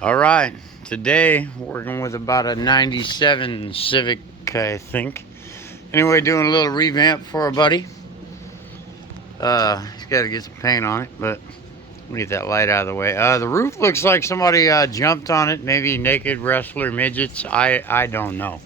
All right, today working with about a 97 Civic, I think. Anyway, doing a little revamp for a buddy. He's got to get some paint on it, but let me get that light out of the way. The roof looks like somebody jumped on it, maybe naked wrestler midgets. I don't know.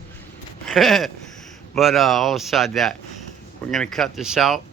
But all aside that, we're gonna cut this out.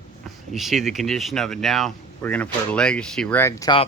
You see the condition of it now. We're gonna put a legacy ragtop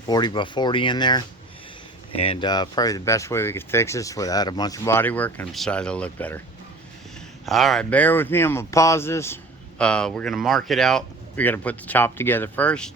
40 by 40 in there. And probably the best way we could fix this without a bunch of body work, and besides it'll look better. All right, bear with me. I'm gonna pause this. We're gonna mark it out. We gotta put the top together first,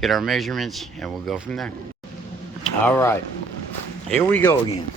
get our measurements, and we'll go from there. All right, here we go again.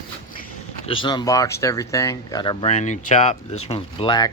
Just unboxed everything. Got our brand new top. This one's black.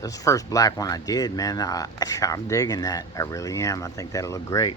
This is the first black one I did, man. I'm digging that. I really am. I think that'll look great.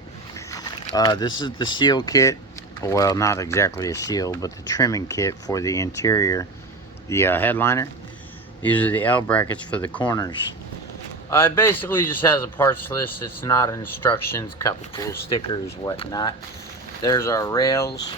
This is the seal kit. Well, not exactly a seal, but the trimming kit for the interior, the headliner. These are the L brackets for the corners. It basically just has a parts list. It's not instructions, couple cool stickers, whatnot. There's our rails,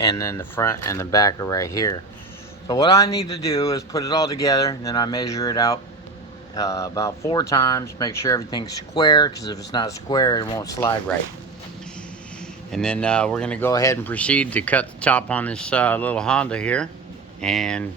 and then the front and the back are right here. So what I need to do is put it all together, and then I measure it out about 4 times, make sure everything's square, because if it's not square, it won't slide right. And then we're going to go ahead and proceed to cut the top on this little Honda here. And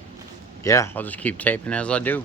yeah, I'll just keep taping as I do.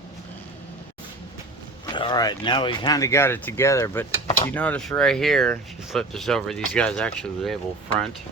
All right, now we kind of got it together, but if you notice right here, if you flip this over, these guys actually label front.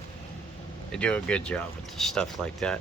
They do a good job with stuff like that.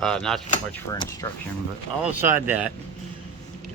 Not so much for instruction, but all aside that,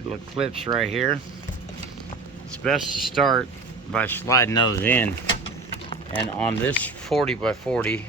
little clips right here. It's best to start by sliding those in. And on this 40 by 40, you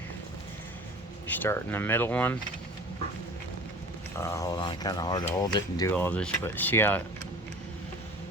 start in the middle one. Hold on, kind of hard to hold it and do all this, but see how,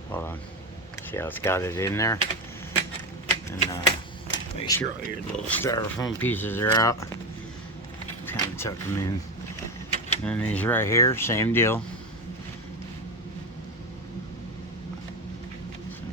hold on, see how it's got it in there? And make sure all your little styrofoam pieces are out. Kind of tuck them in. And these right here, same deal.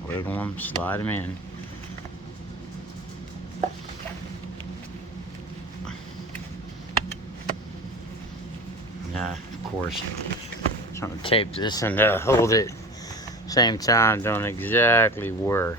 Wiggle them, slide them in. Of course, trying to tape this and hold it same time don't exactly work.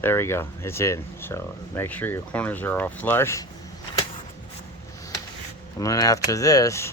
There we go, it's in. So make sure your corners are all flush. And then after this,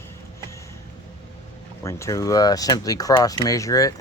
we're going to simply cross measure it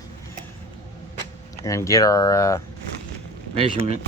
and get our measurement.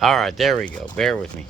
All right, there we go. Bear with me.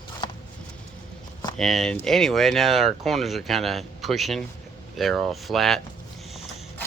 And anyway, now that our corners are kind of pushing, they're all flat.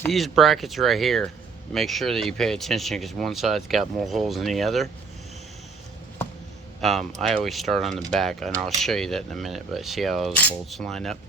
These brackets right here, make sure that you pay attention because one side's got more holes than the other. I always start on the back, and I'll show you that in a minute, but see how those bolts line up.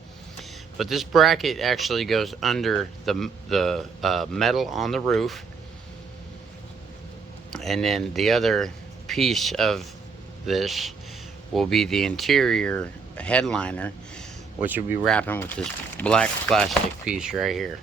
But this bracket actually goes under the metal on the roof. And then the other piece of this will be the interior headliner, which will be wrapping with this black plastic piece right here.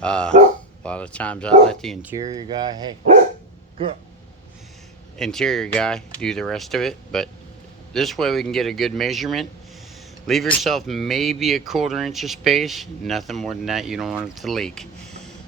A lot of times I let the interior guy, hey, girl, interior guy do the rest of it, but this way we can get a good measurement. Leave yourself maybe a 1/4 inch of space, nothing more than that. You don't want it to leak.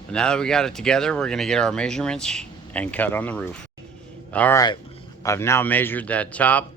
But now that we got it together, we're going to get our measurements and cut on the roof. All right, I've now measured that top.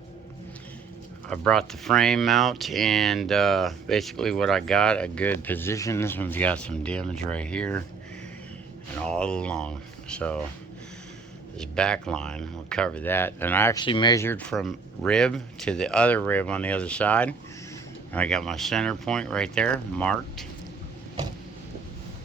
I brought the frame out, and basically what I got, a good position. This one's got some damage right here and all along. So this back line will cover that. And I actually measured from rib to the other rib on the other side. I got my center point right there marked.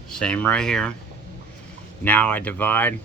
Same right here. Now I divide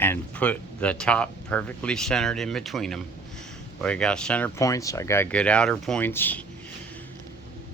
and put the top perfectly centered in between them. Well, I got center points, I got good outer points.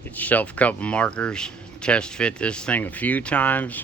Get yourself a couple markers, test fit this thing a few times.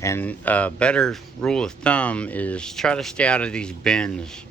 And a better rule of thumb is try to stay out of these bends.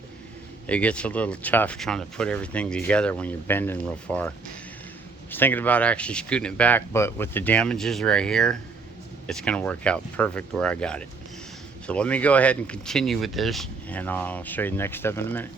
It gets a little tough trying to put everything together when you're bending real far. I was thinking about actually scooting it back, but with the damages right here, it's gonna work out perfect where I got it. So let me go ahead and continue with this, and I'll show you the next step in a minute.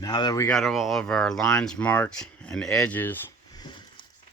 Now that we got all of our lines marked and edges,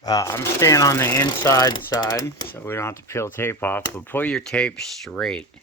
I'm staying on the inside side so we don't have to peel tape off, but pull your tape straight.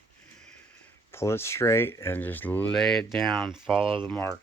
Pull it straight and just lay it down, follow the mark.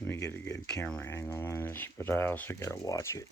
Let me get a good camera angle on this, but I also gotta watch it.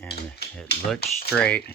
And it looks straight,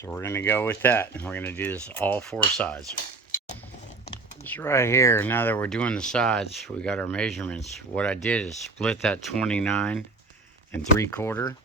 so we're gonna go with that, and we're gonna do this all 4 sides. This right here, now that we're doing the sides, we got our measurements. What I did is split that 29 and 3/4.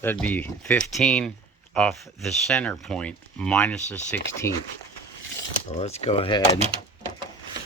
That'd be 15 off the center point minus the 16th. So let's go ahead,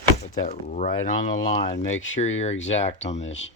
put that right on the line. Make sure you're exact on this.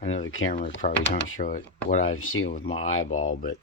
I know the camera probably don't show it what I've seen with my eyeball, but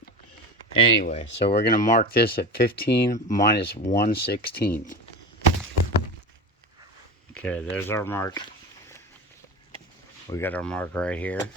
anyway, so we're gonna mark this at 15 minus 1/16. Okay, there's our mark. We got our mark right here.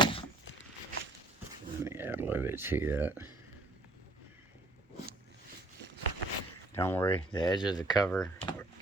Let me add a little bit to that. Don't worry, the edge of the cover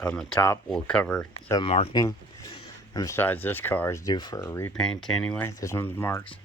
on the top will cover the marking. And besides, this car is due for a repaint anyway. This one's marked.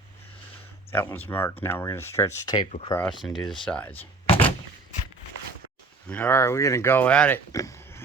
That one's marked. Now we're going to stretch the tape across and do the sides. Alright, we're going to go at it.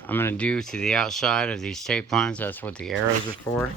I'm going to do to the outside of these tape lines. That's what the arrows are for.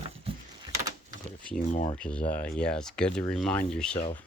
Put a few more because, yeah, it's good to remind yourself.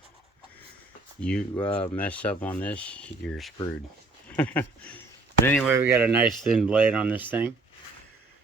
You mess up on this, you're screwed. But anyway, we got a nice thin blade on this thing.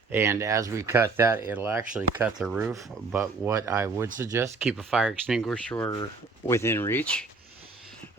And as we cut that, it'll actually cut the roof. But what I would suggest, keep a fire extinguisher within reach.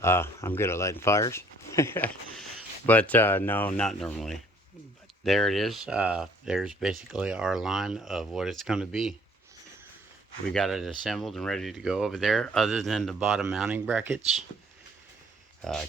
I'm good at lighting fires. But no, not normally. But there it is. There's basically our line of what it's going to be. We got it assembled and ready to go over there, other than the bottom mounting brackets.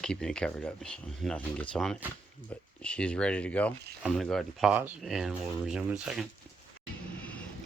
Keeping it covered up so nothing gets on it. But she's ready to go. I'm going to go ahead and pause, and we'll resume in a second.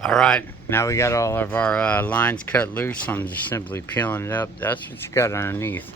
Alright, now we got all of our lines cut loose. I'm just simply peeling it up. That's what you got underneath.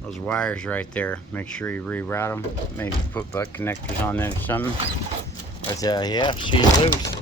Those wires right there. Make sure you reroute them. Maybe put butt connectors on there or something. But yeah, she's loose.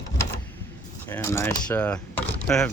Yeah, nice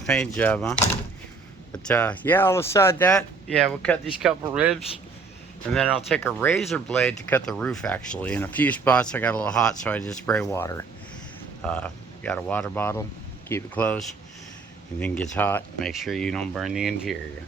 paint job, huh? But yeah, all aside that, yeah, we'll cut these couple ribs. And then I'll take a razor blade to cut the roof, actually. In a few spots I got a little hot, so I just spray water. Got a water bottle, keep it close. If it gets hot, make sure you don't burn the interior.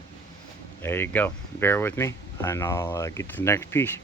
There you go. Bear with me, and I'll get to the next piece.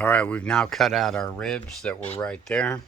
Alright, we've now cut out our ribs that were right there.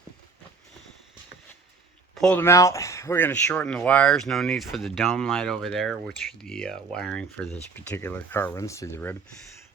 Pulled them out. We're going to shorten the wires. No need for the dome light over there, which the wiring for this particular car runs through the rib.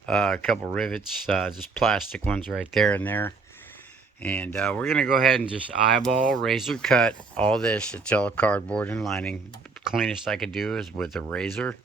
A couple rivets, just plastic ones right there and there. And we're going to go ahead and just eyeball, razor cut all this. It's all cardboard and lining. Cleanest I could do is with a razor.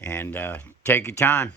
And take your time.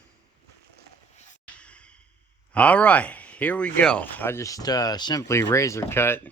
All right, here we go. I just simply razor cut.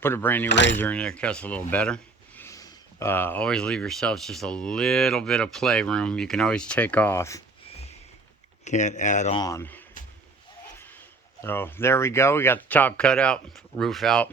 Put a brand new razor in there, cuts a little better. Always leave yourself just a little bit of playroom. You can always take off. Can't add on. So there we go. We got the top cut out, roof out.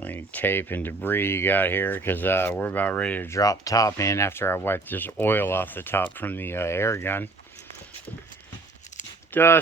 Any tape and debris you got here, because we're about ready to drop top in after I wipe this oil off the top from the air gun.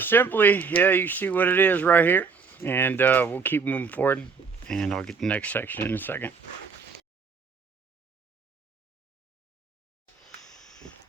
Simply, yeah, you see what it is right here. And we'll keep moving forward, and I'll get the next section in a second.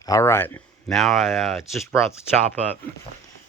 All right, now I just brought the top up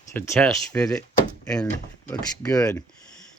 to test fit it, and it looks good.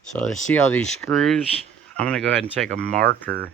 So to see all these screws, I'm going to go ahead and take a marker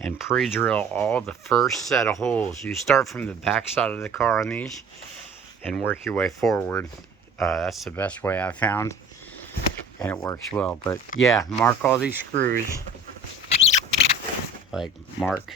and pre-drill all the first set of holes. You start from the back side of the car on these and work your way forward. That's the best way I found. And it works well. But yeah, mark all these screws. Like mark,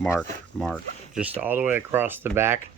mark, mark. Just all the way across the back.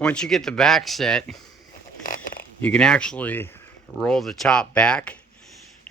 Once you get the back set, you can actually roll the top back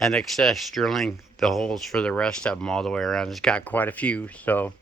and access drilling the holes for the rest of them all the way around. It's got quite a few, so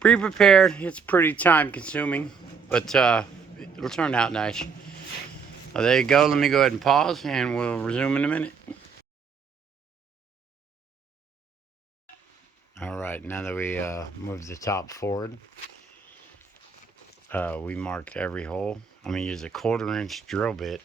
pre-prepared. It's pretty time consuming, but it'll turn out nice. Well, there you go. Let me go ahead and pause and we'll resume in a minute. All right, now that we moved the top forward, we marked every hole. I'm gonna use a 1/4-inch drill bit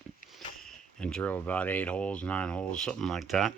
and drill about 8 holes, 9 holes, something like that.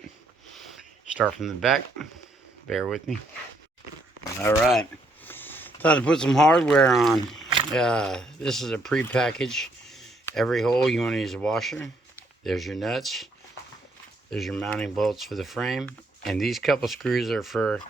Start from the back. Bear with me. All right, time to put some hardware on. This is a pre-package. Every hole you want to use a washer. There's your nuts. There's your mounting bolts for the frame, and these couple screws are for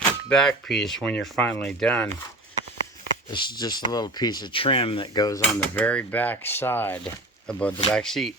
the back piece when you're finally done. This is just a little piece of trim that goes on the very back side above the back seat.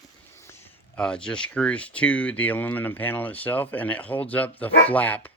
Just screws to the aluminum panel itself, and it holds up the flap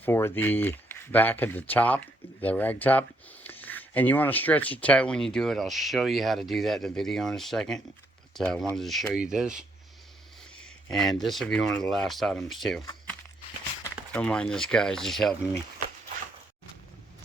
for the back of the top, the rag top. And you want to stretch it tight when you do it. I'll show you how to do that in the video in a second. But I wanted to show you this. And this will be one of the last items too. Don't mind this guy, he's just helping me.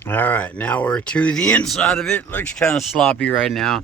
Alright, now we're to the inside of it. Looks kind of sloppy right now.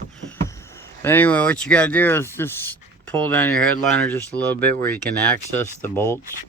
But anyway, what you got to do is just pull down your headliner just a little bit where you can access the bolts.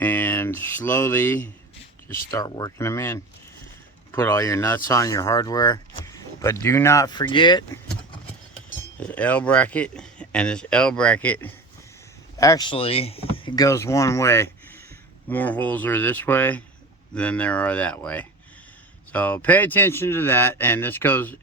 And slowly just start working them in. Put all your nuts on, your hardware. But do not forget this L bracket. And this L bracket actually goes one way. More holes are this way than there are that way. So pay attention to that. And this goes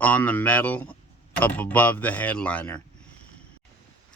on the metal up above the headliner.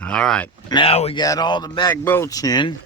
Alright, now we got all the back bolts in.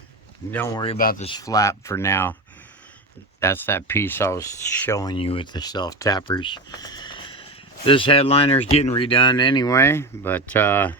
Don't worry about this flap for now. That's that piece I was showing you with the self-tappers. This headliner is getting redone anyway, but yeah,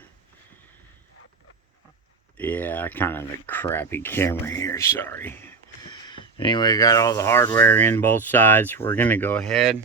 I kind of have a crappy camera here, sorry. Anyway, got all the hardware in both sides. We're gonna go ahead,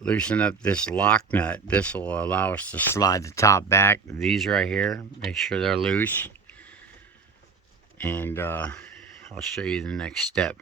loosen up this lock nut. This will allow us to slide the top back. These right here, make sure they're loose. And I'll show you the next step.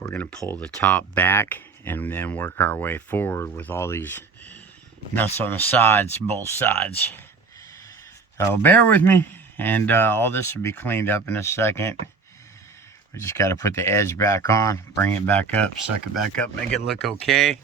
We're gonna pull the top back and then work our way forward with all these nuts on the sides, both sides. So bear with me, and all this will be cleaned up in a second. We just got to put the edge back on, bring it back up, suck it back up, make it look okay.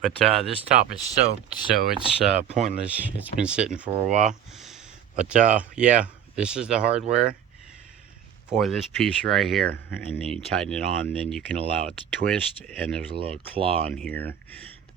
But this top is soaked, so it's pointless. It's been sitting for a while. But yeah, this is the hardware for this piece right here, and then you tighten it on, and then you can allow it to twist, and there's a little claw in here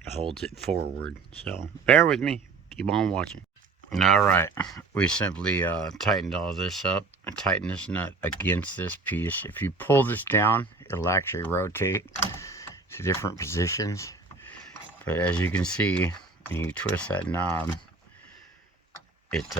that holds it forward. So bear with me, keep on watching. All right, we simply tightened all this up. Tighten this nut against this piece. If you pull this down, it'll actually rotate to different positions, but as you can see, when you twist that knob, it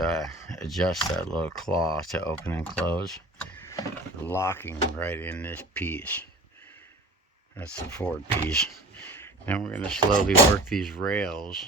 adjusts that little claw to open and close, locking right in this piece. That's the forward piece. Then we're going to slowly work these rails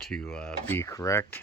to be correct,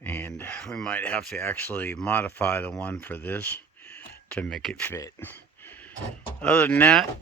and we might have to actually modify the one for this to make it fit. Other than that,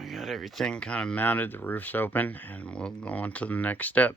we got everything kind of mounted, the roof's open, and we'll go on to the next step.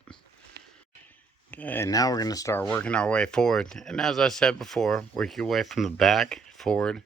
Okay, now we're going to start working our way forward. And as I said before, work your way from the back forward.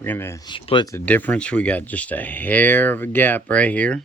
We're going to split the difference. We got just a hair of a gap right here,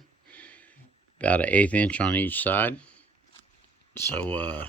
about 1/8 inch on each side. So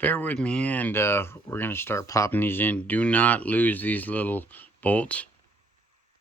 bear with me, and we're going to start popping these in. Do not lose these little bolts,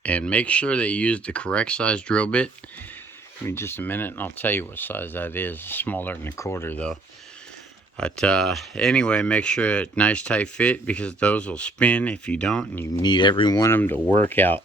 and make sure that you use the correct size drill bit. Give me just a minute and I'll tell you what size that is. It's smaller than 1/4 though. But anyway, make sure it's nice tight fit, because those will spin if you don't, and you need every one of them to work out.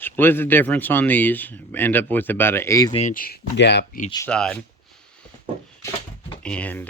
Split the difference on these, end up with about 1/8 inch gap each side, and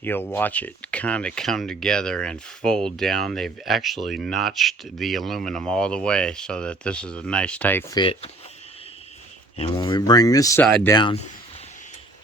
you'll watch it kind of come together and fold down. They've actually notched the aluminum all the way so that this is a nice tight fit. And when we bring this side down,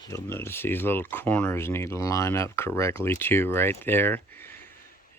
you'll notice these little corners need to line up correctly too. Right there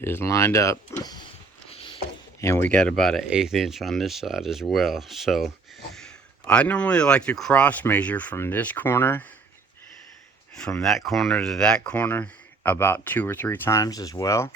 is lined up. And we got about an 1/8 inch on this side as well. So I normally like to cross measure from this corner, from that corner to that corner, about 2 or 3 times as well.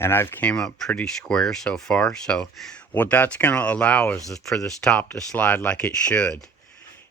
And I've came up pretty square so far. So what that's going to allow is for this top to slide like it should.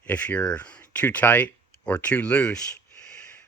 If you're too tight or too loose,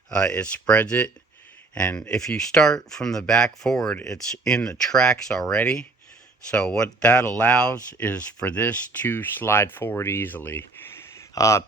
it spreads it. And if you start from the back forward, it's in the tracks already. So what that allows is for this to slide forward easily.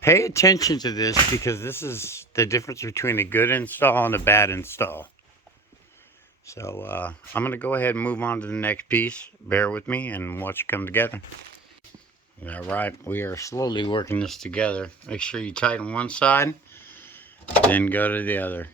Pay attention to this, because this is the difference between a good install and a bad install. So I'm going to go ahead and move on to the next piece. Bear with me and watch it come together. All right, we are slowly working this together. Make sure you tighten one side, then go to the other.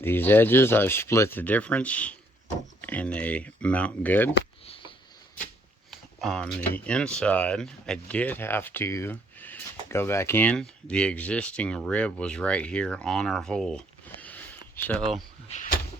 These edges, I've split the difference and they mount good. On the inside, I did have to go back in. The existing rib was right here on our hole. So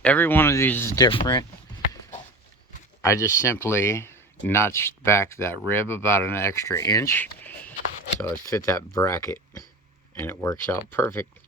every one of these is different. I just simply notched back that rib about an extra inch so it fit that bracket, and it works out perfect.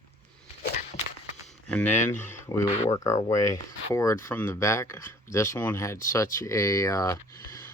And then we will work our way forward from the back. This one had such a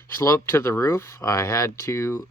slope to the roof, I had to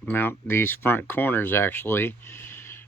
mount these front corners actually,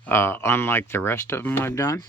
unlike the rest of them I've done,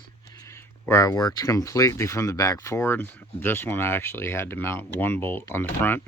where I worked completely from the back forward. This one I actually had to mount one bolt on the front.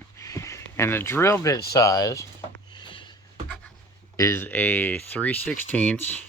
And the drill bit size is a 3/16,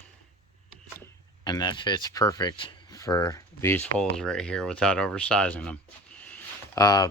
and that fits perfect for these holes right here without oversizing them.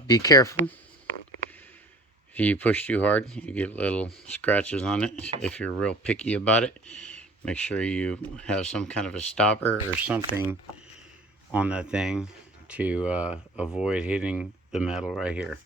Be careful. If you push too hard, you get little scratches on it. If you're real picky about it, make sure you have some kind of a stopper or something on that thing to avoid hitting the metal right here.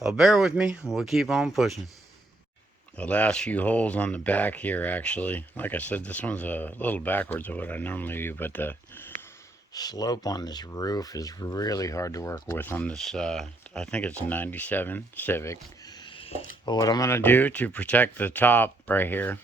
Well, bear with me, we'll keep on pushing. The last few holes on the back here, actually, like I said, this one's a little backwards of what I normally do, but the slope on this roof is really hard to work with on this, I think it's a 97 Civic. But what I'm going to do to protect the top right here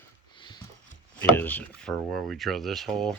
is, for where we drill this hole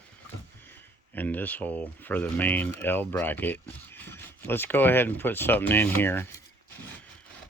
and this hole for the main L bracket, let's go ahead and put something in here,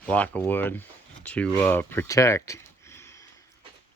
block of wood, to protect.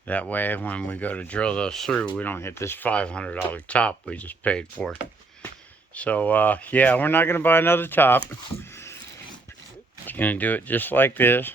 That way when we go to drill those through, we don't hit this $500 top we just paid for. So yeah, we're not going to buy another top. Just going to do it just like this.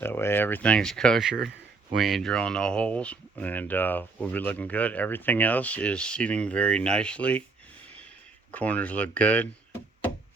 That way everything's kosher. We ain't drilling no holes, and we'll be looking good. Everything else is seating very nicely. Corners look good.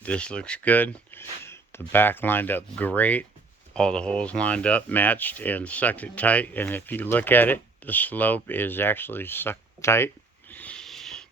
This looks good. The back lined up great. All the holes lined up, matched, and sucked it tight. And if you look at it, the slope is actually sucked tight.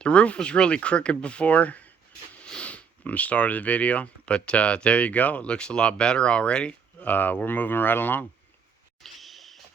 The roof was really crooked before from the start of the video, but there you go. It looks a lot better already. We're moving right along.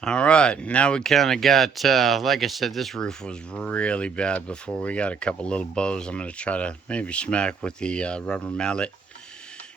All right, now we kind of got, like I said, this roof was really bad before. We got a couple little bows I'm going to try to maybe smack with the rubber mallet,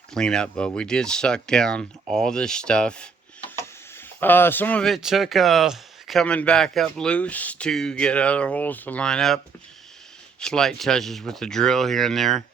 clean up, but we did suck down all this stuff. Some of it took coming back up loose to get other holes to line up. Slight touches with the drill here and there.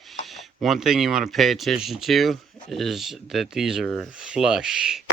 One thing you want to pay attention to is that these are flush.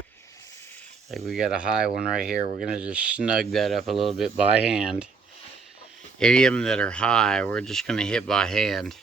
Like we got a high one right here. We're going to just snug that up a little bit by hand. Any of them that are high, we're just going to hit by hand.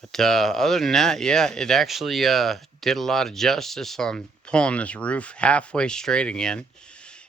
But other than that, yeah, it actually did a lot of justice on pulling this roof halfway straight again.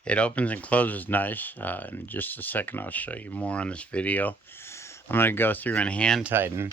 It opens and closes nice. In just a second, I'll show you more on this video. I'm going to go through and hand tighten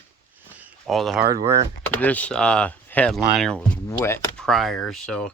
all the hardware. This headliner was wet prior, so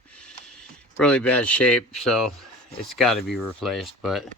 really bad shape, so it's got to be replaced. But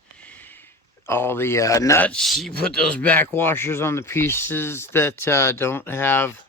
all the nuts, you put those back washers on the pieces that don't have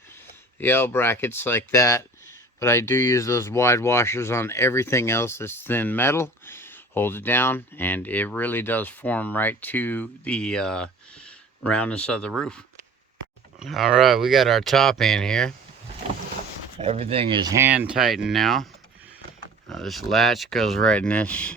the L brackets like that, but I do use those wide washers on everything else that's thin metal. Hold it down and it really does form right to the roundness of the roof. All right, we got our top in here. Everything is hand tightened now. Now this latch goes right in this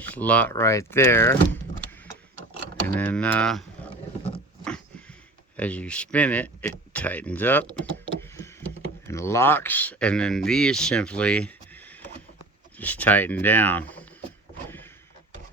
slot right there, and then as you spin it, it tightens up and locks, and then these simply just tighten down.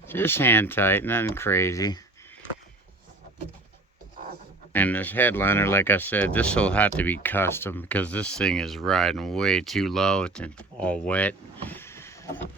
Just hand tight, nothing crazy. And this headliner, like I said, this will have to be custom because this thing is riding way too low. It's all wet.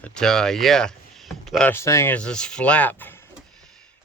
But yeah, last thing is this flap.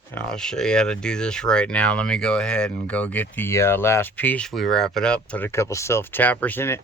And I'll show you how to do this right now. Let me go ahead and go get the last piece. We wrap it up, put a couple self-tappers in it.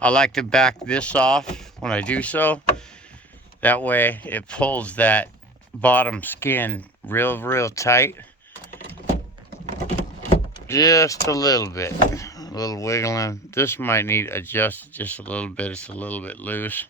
I like to back this off when I do so. That way it pulls that bottom skin real tight. Just a little bit. A little wiggling. This might need adjusted just a little bit. It's a little bit loose.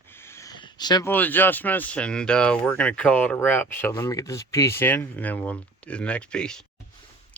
Simple adjustments, and we're going to call it a wrap. So let me get this piece in, and then we'll do the next piece.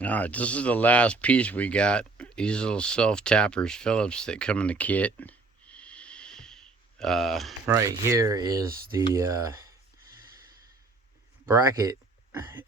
All right, this is the last piece we got. These little self-tappers, Phillips, that come in the kit. Right here is the bracket.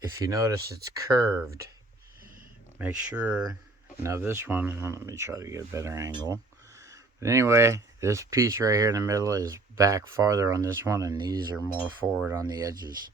If you notice, it's curved. Make sure, now this one, let me try to get a better angle. But anyway, this piece right here in the middle is back farther on this one, and these are more forward on the edges.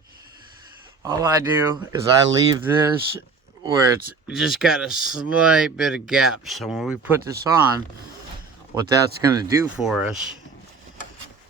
All I do is I leave this where it's just got a slight bit of gap. So when we put this on, what that's going to do for us,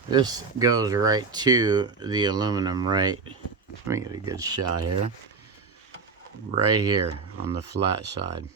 this goes right to the aluminum, right? Let me get a good shot here. Right here on the flat side.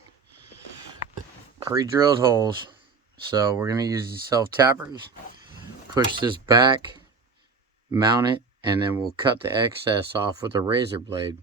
Pre-drilled holes. So we're going to use these self-tappers. Push this back, mount it, and then we'll cut the excess off with a razor blade.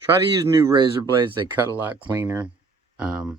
Try to use new razor blades. They cut a lot cleaner. Like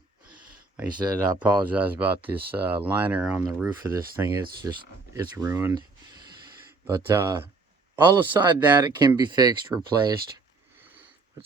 I said, I apologize about this liner on the roof of this thing. It's ruined. But all aside that, it can be fixed, replaced.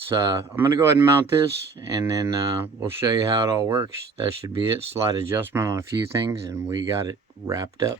I'm going to go ahead and mount this, and then we'll show you how it all works. That should be it. Slight adjustment on a few things, and we got it wrapped up.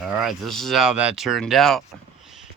All right, this is how that turned out.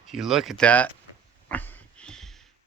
If you look at that,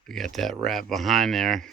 we got that wrap behind there.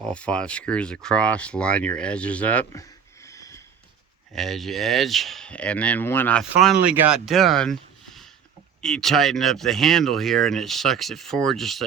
All 5 screws across. Line your edges up. Edge to edge. And then when I finally got done, you tighten up the handle here, and it sucks it forward just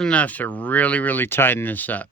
enough to really tighten this up.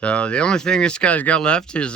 So the only thing this guy's got left is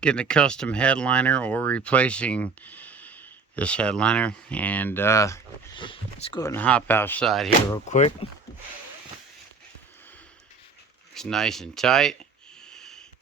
getting a custom headliner or replacing this headliner. And let's go ahead and hop outside here real quick. It's nice and tight.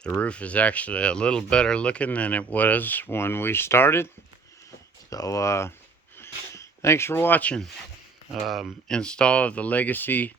The roof is actually a little better looking than it was when we started. So thanks for watching. Install of the Legacy.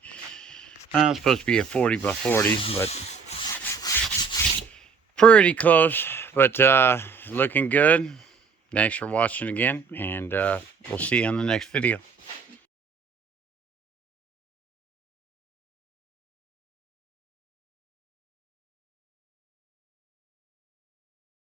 It's supposed to be a 40 by 40, but pretty close. But looking good. Thanks for watching again, and we'll see you on the next video.